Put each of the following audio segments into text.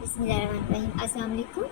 बिस्मिल्लाहिर्रहमानिर्रहीम। अस्सलाम वालेकुम।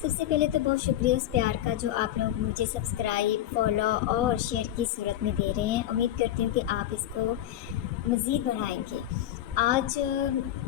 सबसे पहले तो बहुत शुक्रिया उस प्यार का जो आप लोग मुझे सब्सक्राइब, फॉलो और शेयर की सूरत में दे रहे हैं। उम्मीद करती हूँ कि आप इसको मज़ीद बढ़ाएंगे। आज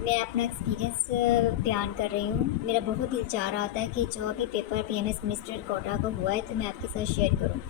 मैं अपना एक्सपीरियंस बयान कर रही हूँ। मेरा बहुत दिल चाह रहा था कि जो अभी पेपर पीएमएस मिनिस्टर कोटा को हुआ है तो मैं आपके साथ शेयर करूँ।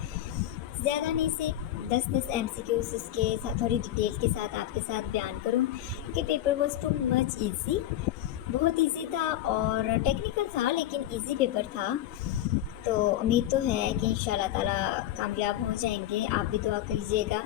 ज़्यादा नहीं से 10 एमसीक्यूज़ उसके साथ थोड़ी डिटेल के साथ आपके साथ बयान करूँ कि paper was too much easy. बहुत इजी था और टेक्निकल था लेकिन इजी पेपर था। तो उम्मीद तो है कि इंशाल्लाह ताला कामयाब हो जाएंगे। आप भी दुआ कीजिएगा।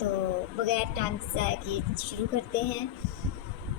तो बगैर टाइम ज़ाया किए शुरू करते हैं।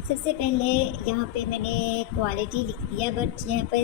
सबसे पहले यहाँ पे मैंने क्वालिटी लिख दिया, बट यहाँ पर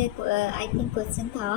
आई थिंक क्वेश्चन था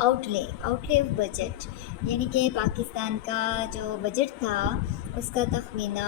आउटले ऑफ बजट, यानी कि पाकिस्तान का जो बजट था उसका तखमीना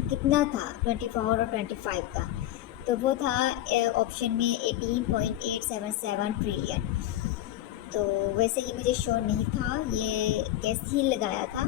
कितना था 24 और 25 का। तो वो था ऑप्शन में 18.877 ट्रिलियन। तो वैसे ये मुझे श्योर नहीं था, ये गैस ही लगाया था।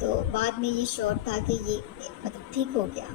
तो बाद में ये श्योर था कि ये मतलब ठीक हो गया।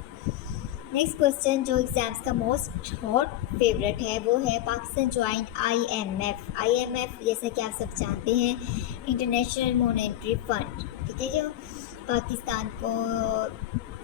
नेक्स्ट क्वेश्चन जो एग्ज़ाम्स का मोस्ट हॉट फेवरेट है वो है पाकिस्तान ज्वाइन आईएमएफ जैसा कि आप सब जानते हैं, इंटरनेशनल मॉनेटरी फंड। ठीक है, जो पाकिस्तान को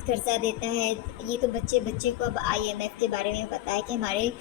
कर्जा देता है। ये तो बच्चे को अब आईएमएफ के बारे में पता है कि हमारे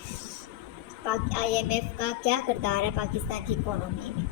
आईएमएफ का क्या किरदार है पाकिस्तान की इकोनॉमी में।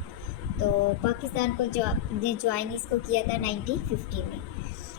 तो पाकिस्तान को जो ने ज्वाइन इसको किया था 1950 में।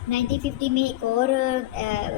1950 में एक और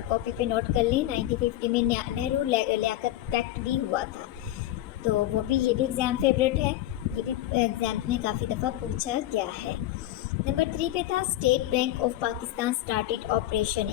कॉपी पे नोट कर लें, 1950 में नेहरू लियाकत पैक्ट भी हुआ था। तो वो भी, ये भी एग्ज़ाम फेवरेट है, ये भी एग्ज़ाम में काफ़ी दफ़ा पूछा गया है। नंबर 3 पे था state bank of Pakistan started operation.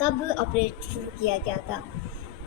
कब ऑपरेट शुरू किया गया था?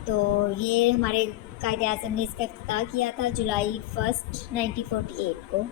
तो ये हमारे कायदे आज़म ने इसका इफ्तिताह किया था जुलाई 1 1948 को,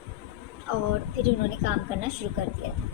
और फिर उन्होंने काम करना शुरू कर दिया था।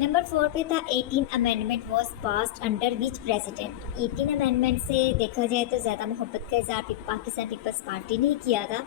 नंबर 4 पे था 18 amendment was passed under which president. 18 amendment से देखा जाए तो ज़्यादा मोहब्बत का इज़हार पाकिस्तान पीपल्स पार्टी ने किया था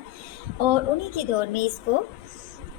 और उन्हीं के दौर में इसको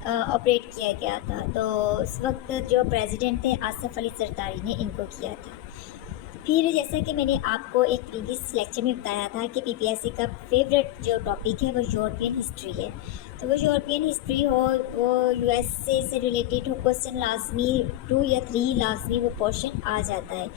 ऑपरेट किया गया था। तो उस वक्त जो प्रेसिडेंट थे आसिफ अली जरदारी ने इनको किया था। फिर जैसा कि मैंने आपको एक प्रीवियस लेक्चर में बताया था कि पीपीएससी का फेवरेट जो टॉपिक है वो यूरोपियन हिस्ट्री है। तो वो यूरोपियन हिस्ट्री हो, वो यूएसए से रिलेटेड हो, क्वेश्चन लाजमी 2 या 3 लाजमी वो पोर्शन आ जाता है।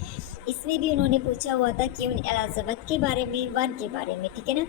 इसमें भी उन्होंने पूछा हुआ था क्वीन एलिजाबेथ के बारे में, वन के बारे में। ठीक है ना।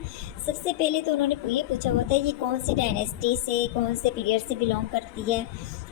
सबसे पहले तो उन्होंने ये पूछा हुआ था ये कौन सी डायनेस्टी से, कौन से पीरियड से बिलोंग करती है।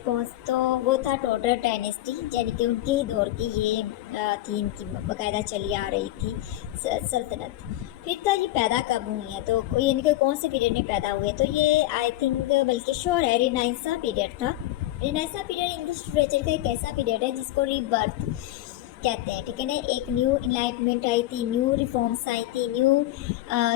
कौन, तो वो था टोडर डायनेस्टी, यानी कि उनके ही दौर की ये थी, इनकी बाकायदा चली आ रही थी सल्तनत। फिर था ये पैदा कब हुई है, तो यानी कि कौन से पीरियड में पैदा हुए। तो ये आई थिंक बल्कि श्योर है रिनाइसा पीरियड था। रिनाइसा पीरियड इंग्लिश लिटरेचर का एक ऐसा पीरियड है जिसको रीबर्थ कहते हैं। ठीक है ना। एक न्यू इनलाइटमेंट आई थी, न्यू रिफॉर्म्स आई थी, न्यू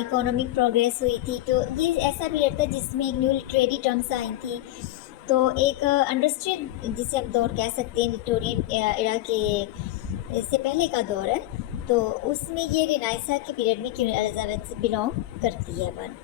इकोनॉमिक प्रोग्रेस हुई थी। तो ये ऐसा पीरियड था जिसमें न्यू लिटरेरी टर्म्स आई थी। तो एक इंडस्ट्रियल जिसे हम दौर कह सकते हैं, विक्टोरियन एरा के से पहले का दौर है। तो उसमें ये रिनाइसा के पीरियड में क्वीन एलिजाबेथ से बिलोंग करती है वन।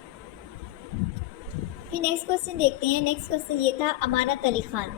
फिर नेक्स्ट क्वेश्चन देखते हैं। नेक्स्ट क्वेश्चन ये था अमानत अली खान।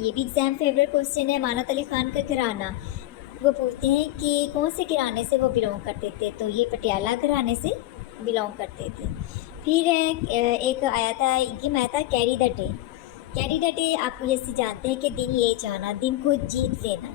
ये भी एग्जाम फेवरेट क्वेश्चन है। अमानत अली खान का घराना, वो पूछते हैं कि कौन से घराने से वो बिलोंग करते थे। तो ये पटियाला घराने से बिलोंग करते थे। फिर एक आया था, ये आया था carry the day. Carry the day आप जैसे जानते हैं कि दिन ले जाना, दिन को जीत लेना।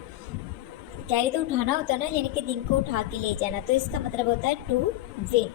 कैरी तो उठाना होता है ना, यानी कि दिन को उठा के ले जाना। तो इसका मतलब होता है टू विन।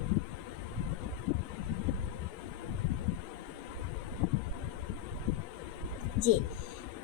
जी।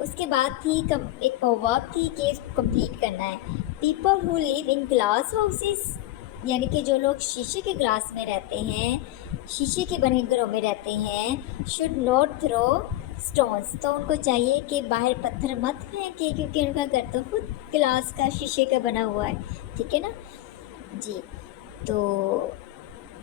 उसके बाद थी एक प्रोवर्ब थी कि कंप्लीट करना है। People who live in glass houses, यानी कि जो लोग शीशे के ग्लास में रहते हैं, शीशे के बने घरों में रहते हैं, शुड नॉट थ्रो स्टोन्स। तो उनको चाहिए कि बाहर पत्थर मत फेंके क्योंकि उनका घर तो खुद ग्लास का, शीशे का बना हुआ है। ठीक है ना जी। तो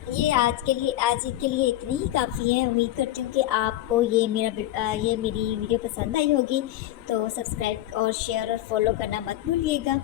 ये आज के लिए इतनी ही काफ़ी है। उम्मीद करती हूँ कि आपको ये मेरी वीडियो पसंद आई होगी। तो सब्सक्राइब और शेयर और फॉलो करना मत भूलिएगा।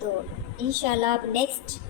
तो इंशाल्लाह अब नेक्स्ट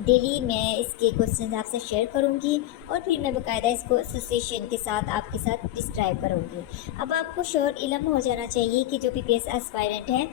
डेली मैं इसके क्वेश्चन आपसे शेयर करूँगी और फिर मैं बाकायदा इसको एसोसिएशन के साथ आपके साथ डिस्क्राइब करूँगी। अब आपको श्योर इल्म हो जाना चाहिए कि जो पीपीएस एस्पायरेंट है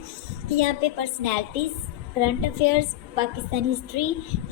कि यहाँ पे personalities current affairs, Pakistani history,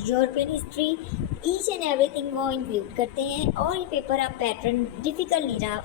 European history, each and everything वो इंक्लूड करते हैं। और ये पेपर आप पैटर्न डिफ़िकल्ट नहीं रहा,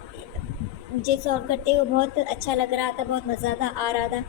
मुझे सॉल्व करते हुए बहुत अच्छा लग रहा था, बहुत मज़ा आ रहा था।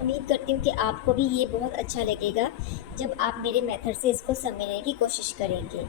उम्मीद करती हूँ कि आपको भी ये बहुत अच्छा लगेगा जब आप मेरे मेथड से इसको समझने की कोशिश करेंगे।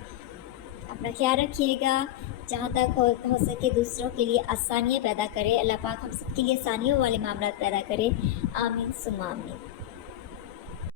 अपना ख्याल रखिएगा, जहाँ तक हो सके दूसरों के लिए आसानियाँ पैदा करें। अल्लाह पाक हम सब के लिए आसानियों वाले मामला पैदा करे। आमीन सुम्मा आमीन।